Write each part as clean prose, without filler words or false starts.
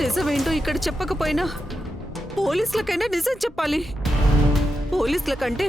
నిజమేంటో ఇక్కడ చెప్పకపోయినా పోలీసులకైనా నిజం చెప్పాలి. పోలీసుల కంటే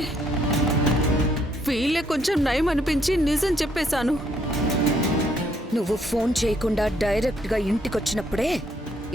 వీళ్ళే కొంచెం నయం అనిపించి నిజం చెప్పేశాను. నువ్వు ఫోన్ చేయకుండా డైరెక్ట్గా ఇంటికొచ్చినప్పుడే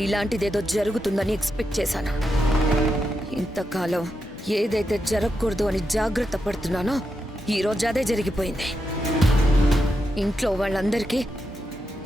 ఇలాంటిదేదో జరుగుతుందని ఎక్స్పెక్ట్ చేశాను. ఇంతకాలం ఏదైతే జరగకూడదు అని జాగ్రత్త పడుతున్నానో ఈరోజు అదే జరిగిపోయింది. ఇంట్లో వాళ్ళందరికీ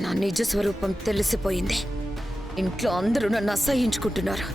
నా నిజ స్వరూపం తెలిసిపోయింది. ఇంట్లో అందరూ నన్ను అసహ్యించుకుంటున్నారు.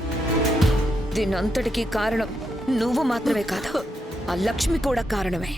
దీనంతటికీ కారణం నువ్వు మాత్రమే కాదు, ఆ లక్ష్మి కూడా కారణమే.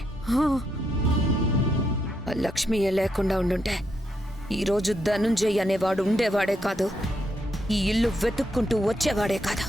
ఆ లక్ష్మియే లేకుండా ఉండుంటే ఈరోజు ధనుంజయ్ అనేవాడు ఉండేవాడే కాదు, ఈ ఇల్లు వెతుక్కుంటూ వచ్చేవాడే కాదు,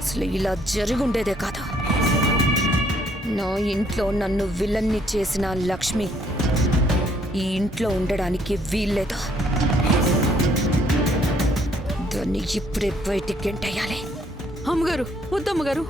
అసలు ఇలా జరుగుండేదే కాదు. నా ఇంట్లో నన్ను విలన్ని చేసిన లక్ష్మి ఈ ఇంట్లో ఉండడానికి వీల్లేదు. దాన్ని ఇప్పుడే బయటికి గెంటేయాలి. అమ్మగారు, వద్దమ్మగారు,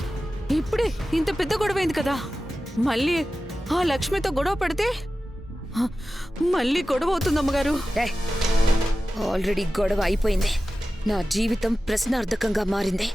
ఇప్పుడే ఇంత పెద్ద గొడవైంది కదా, మళ్ళీ ఆ లక్ష్మితో గొడవ పడితే మళ్ళీ గొడవ అవుతుంది అమ్మగారు. ఆల్రెడీ గొడవ అయిపోయింది. నా జీవితం ప్రశ్నార్థకంగా మారింది.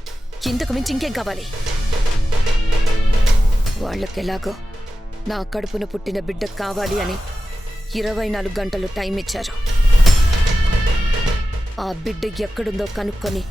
ఇంతకు మించి ఇంకేం కావాలి? వాళ్ళకెలాగో నా కడుపున పుట్టిన బిడ్డ కావాలి అని 24 గంటలు టైం ఇచ్చారు. ఆ బిడ్డ ఎక్కడుందో కనుక్కొని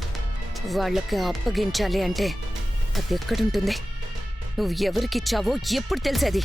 వాళ్ళకి అప్పగించాలి అంటే అది ఎక్కడుంటుంది? నువ్వు ఎవరికిచ్చావో ఎప్పుడు తెలిసేది?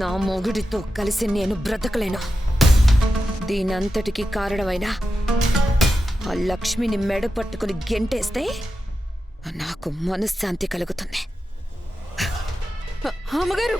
నా మొగుడితో కలిసి నేను బ్రతకలేను. దీనంతటికీ కారణమైన ఆ లక్ష్మిని మెడ పట్టుకుని గెంటేస్తే నాకు మనశ్శాంతి కలుగుతుంది. అమ్మగారు,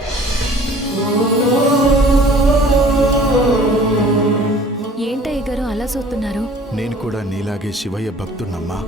ఏంటయ్య గారు అలా చూస్తున్నారు? నేను కూడా నీలాగే శివయ్య భక్తున్నమ్మా.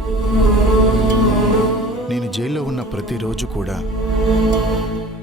నేను జైల్లో ఉన్న ప్రతిరోజు కూడా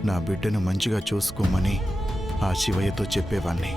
నా బిడ్డను మంచిగా చూసుకోమని ఆ శివయ్యతో చెప్పేవాణ్ణి.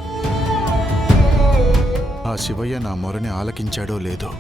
ఆ శివయ్య నా మొరని ఆలకించాడో లేదో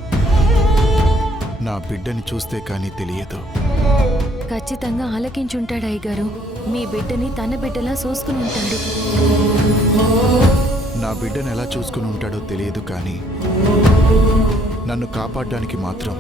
నా బిడ్డని చూస్తే కానీ తెలియదు. ఖచ్చితంగా ఆలకించుంటాడు అయ్యగారు. మీ బిడ్డని తన బిడ్డలా చూసుకుని ఉంటాడు. నా బిడ్డను ఎలా చూసుకుని ఉంటాడో తెలియదు, కానీ నన్ను కాపాడడానికి మాత్రం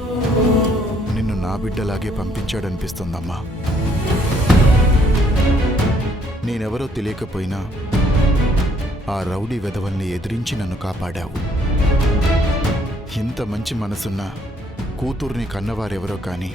నిన్ను నా బిడ్డలాగే పంపించాడనిపిస్తుందమ్మా. నేనెవరో తెలియకపోయినా ఆ రౌడీ వెధవల్ని ఎదిరించి నన్ను కాపాడావు. ఇంత మంచి మనసున్న కూతుర్ని కన్నవారెవరో కానీ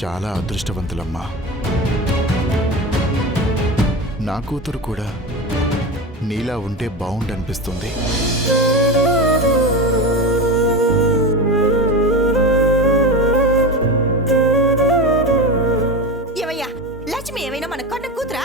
చాలా అదృష్టవంతులమ్మా. నా కూతురు కూడా నీలా ఉంటే బావుండనిపిస్తుంది. ఏమయ్యా, లక్ష్మి ఏమైనా మన కన్న కూతురా?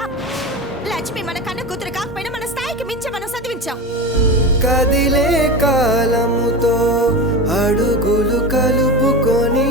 లక్ష్మి మన కన్న కూతురు కాకపోయినా మన స్థాయికి మించి మనం చదివించాం. కదిలే కాలముతో అడుగులు కలుపుకొని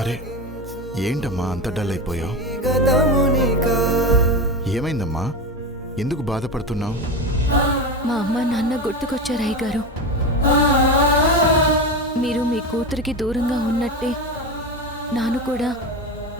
అరే ఏంటమ్మా అంత డల్ అయిపోయావు? ఏమైందమ్మా? ఎందుకు బాధపడుతున్నావు? మా అమ్మ నాన్న గుర్తుకొచ్చారు అయ్యగారు. మీరు మీ కూతురికి దూరంగా ఉన్నట్టే నాను కూడా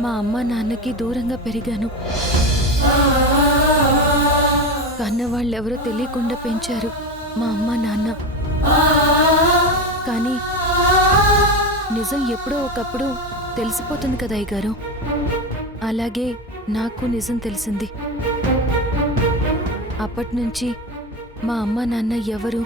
మా అమ్మ నాన్నకి దూరంగా పెరిగాను. కన్నవాళ్ళెవరో తెలియకుండా పెంచారు మా అమ్మ నాన్న. కానీ నిజం ఎప్పుడో ఒకప్పుడు తెలిసిపోతుంది కదా అయ్యగారు. అలాగే నాకు నిజం తెలిసింది. అప్పటినుంచి మా అమ్మ నాన్న ఎవరు,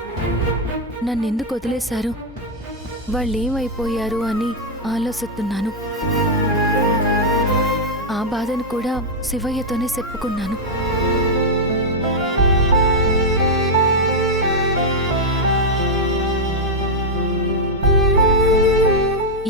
నన్నెందుకు వదిలేశారు, వాళ్ళేమైపోయారు అని ఆలోచిస్తున్నాను. ఆ బాధను కూడా శివయ్యతోనే చెప్పుకున్నాను.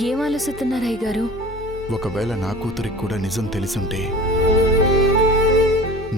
ఏం ఆలోచిస్తున్నారు అయ్యగారు? ఒకవేళ నా కూతురికి కూడా నిజం తెలిసుంటే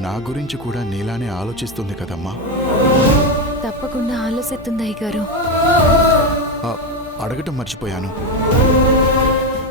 నా గురించి కూడా నీలానే ఆలోచిస్తుంది కదమ్మా. తప్పకుండా ఆలోచిస్తుంది అయ్యగారు. అడగటం మర్చిపోయాను,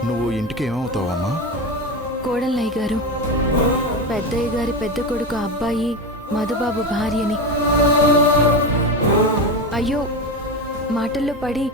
నువ్వు ఇంటికి ఏమవుతావమ్మా? కోడలయ్య గారు, పెద్దయ్య గారి పెద్ద కొడుకు అబ్బాయి మధుబాబు భార్యని. అయ్యో, మాటల్లో పడి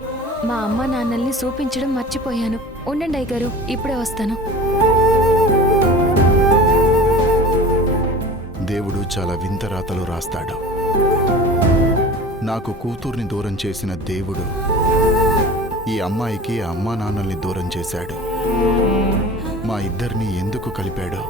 మా అమ్మ నాన్నల్ని చూపించడం మర్చిపోయాను. ఉండండి అయ్యగారు, ఇప్పుడే వస్తాను. దేవుడు చాలా వింత రాతలు రాస్తాడు. నాకు కూతుర్ని దూరం చేసిన దేవుడు ఈ అమ్మాయికి అమ్మా నాన్నల్ని దూరం చేశాడు. మా ఇద్దరిని ఎందుకు కలిపాడో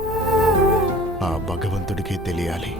ఆ భగవంతుడికే తెలియాలి.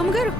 అమ్మగారు,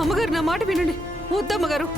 అమ్మగారు నా మాట వినండి. వద్దమ్మగారు.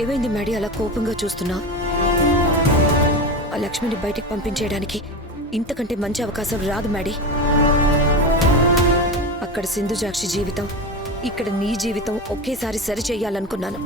ఏమైంది మేడీ అలా కోపంగా చూస్తున్నావు? ఆ లక్ష్మిని బయటికి పంపించేయడానికి ఇంతకంటే మంచి అవకాశం రాదు మేడీ. అక్కడ సింధుజాక్షి జీవితం, ఇక్కడ నీ జీవితం ఒకేసారి సరి చెయ్యాలనుకున్నాను.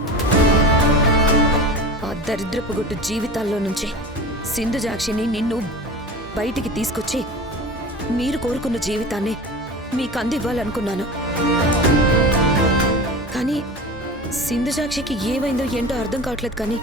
ఆ దరిద్రపు గుట్టు జీవితాల్లో నుంచి సింధుజాక్షిని నిన్ను బయటికి తీసుకొచ్చి మీరు కోరుకున్న జీవితాన్ని మీకు అందివ్వాలనుకున్నాను. కానీ సింధుజాక్షికి ఏమైందో ఏంటో అర్థం కావట్లేదు. కానీ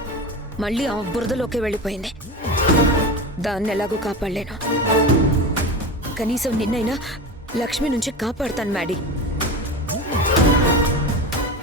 మళ్ళీ ఆ బురదలోకే వెళ్ళిపోయింది. దాన్ని ఎలాగో కాపాడలేను. కనీసం నిన్నైనా లక్ష్మి నుంచి కాపాడుతాను మేడీ.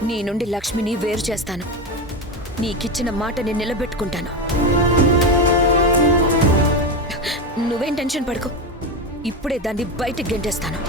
నీ నుండి లక్ష్మిని వేరు చేస్తాను. నీకిచ్చిన మాటని నిలబెట్టుకుంటాను. నువ్వేం టెన్షన్ పడుకో. ఇప్పుడే దాన్ని బయటికి గెంటేస్తాను.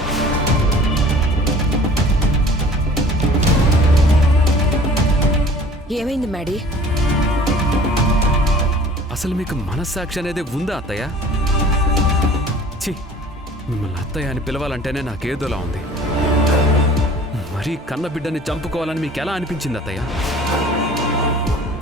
ఏమైంది మేడీ? అసలు మీకు మనస్సాక్షి అనేది ఉందా అత్తయ్య? ఛీ, మిమ్మల్ని అత్తయ్య అని పిలవాలంటేనే నాకేదోలా ఉంది. మరీ కన్నబిడ్డని చంపుకోవాలని మీకు ఎలా అనిపించింది అత్తయ్య?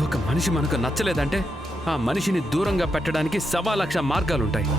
ఒక మనిషి మనకు నచ్చలేదంటే ఆ మనిషిని దూరంగా పెట్టడానికి 1,00,000 మార్గాలుంటాయి.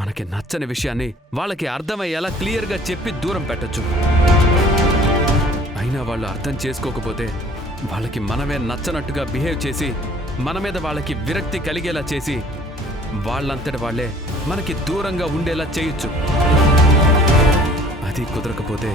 మనకి నచ్చని విషయాన్ని వాళ్ళకి అర్థమయ్యేలా క్లియర్గా చెప్పి దూరం పెట్టొచ్చు. అయినా వాళ్ళు అర్థం చేసుకోకపోతే వాళ్ళకి మనమే నచ్చనట్టుగా బిహేవ్ చేసి మన మీద వాళ్ళకి విరక్తి కలిగేలా చేసి వాళ్ళంతటి వాళ్ళే మనకి దూరంగా ఉండేలా చేయొచ్చు. అది కుదరకపోతే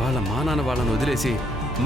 వాళ్ళ మానాన వాళ్ళని వదిలేసి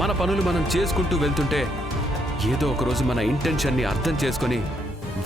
మన పనులు మనం చేసుకుంటూ వెళ్తుంటే ఏదో ఒకరోజు మన ఇంటెన్షన్ని అర్థం చేసుకొని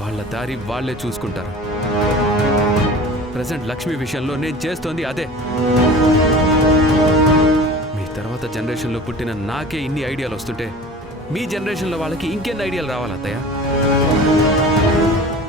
వాళ్ళ దారి వాళ్లే చూసుకుంటారు. ప్రజెంట్ లక్ష్మి విషయంలో నేను చేస్తోంది అదే. మీ తర్వాత జనరేషన్లో పుట్టిన నాకే ఇన్ని ఐడియాలు వస్తుంటే మీ జనరేషన్లో వాళ్ళకి ఇంకెన్ని ఐడియాలు రావాలి అత్తయ్య?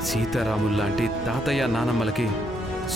సీతారాముల్లాంటి తాతయ్య నానమ్మలకి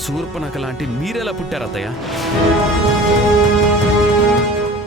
శూర్పణఖ లాంటి మీరెలా పుట్టారు అత్తయ్య?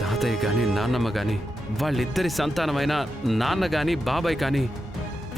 తాతయ్య కానీ నాన్నమ్మ కానీ వాళ్ళిద్దరి సంతానమైన నాన్న కానీ బాబాయ్ కానీ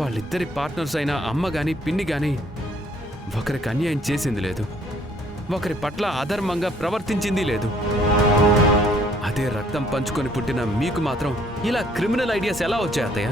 వాళ్ళిద్దరి పార్ట్నర్స్ అయిన అమ్మ కానీ పిన్ని కానీ ఒకరికి అన్యాయం చేసింది లేదు, ఒకరి పట్ల అధర్మంగా ప్రవర్తించింది లేదు. అదే రక్తం పంచుకొని పుట్టిన మీకు మాత్రం ఇలా క్రిమినల్ ఐడియాస్ ఎలా వచ్చాయి అత్తయ్య?